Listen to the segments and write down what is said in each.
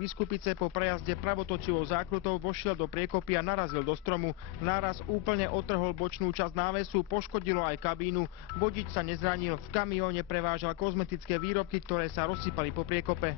Biskupice po prejazde pravotočivou zákrutou vošiel do priekopy a narazil do stromu. Náraz úplne otrhol bočnú časť návesu, poškodilo aj kabínu. Vodič sa nezranil, v kamióne prevážal kozmetické výrobky, ktoré sa rozsypali po priekope.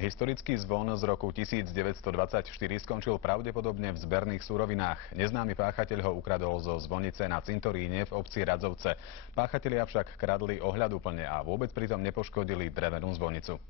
Historický zvon z roku 1924 skončil pravdepodobne v zberných surovinách. Neznámy páchateľ ho ukradol zo zvonice na cintoríne v obci Radzovce. Páchatelia však kradli ohľaduplne a vôbec pritom nepoškodili drevenú zvonicu.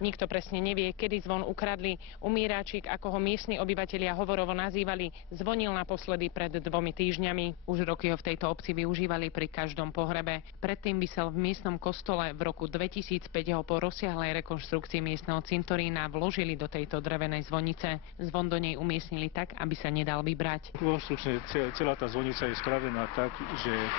Nikto presne nevie, kedy zvon ukradli. Umíráčik, ako ho miestni obyvatelia hovorovo nazývali, zvonil naposledy pred 2 týždňami. Už roky ho v tejto obci využívali pri každom pohrebe. Predtým visel v miestnom kostole. V roku 2005 ho po rozsiahlej rekonštrukcii miestneho cintorína vložili do tejto drevenej zvonice. Zvon do nej umiestnili tak, aby sa nedal vybrať. Konštrukčne celá tá zvonica je spravená tak, že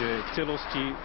v celosti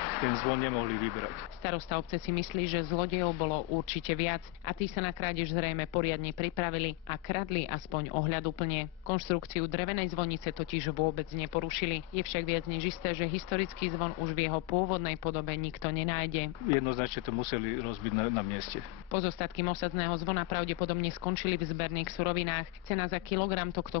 ten zvon nemohli vybrať. Starosta obce si myslí, že zlodejov bolo určite viac a tí sa na krádež zrejme poriadne pripravili a kradli aspoň ohľaduplne. Konštrukciu drevenej zvonice totiž vôbec neporušili. Je však viac než isté, že historický zvon už v jeho pôvodnej podobe nikto nenájde. Jednoznačne to museli rozbiť na mieste. Pozostatky mosadzného zvona pravdepodobne skončili v zberných surovinách. Cena za kilogram tohto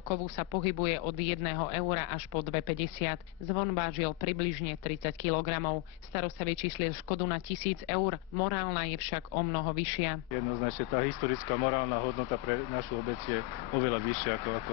kovu sa pohybuje od 1 eura až po 2,50. Zvon vážil približne 30 kilogramov. Starosta vyčíslil škodu na 1 000 eur, morálna je však o mnoho vyššia. Jednoznačne tá historická morálna hodnota pre našu obec je oveľa vyššia ako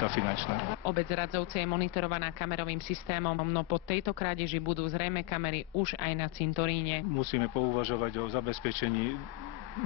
tá finančná. Obec Radzovce je monitorovaná kamerovým systémom, no po tejto krádeži budú zrejme kamery už aj na cintoríne. Musíme pouvažovať o zabezpečení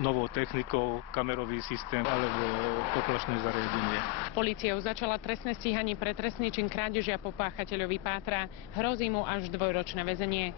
novou technikou, kamerový systém alebo poplašné zariadenie. Polícia už začala trestné stíhanie pre trestný čin krádeže a po páchateľovi pátra. Hrozí mu až 2-ročné väzenie.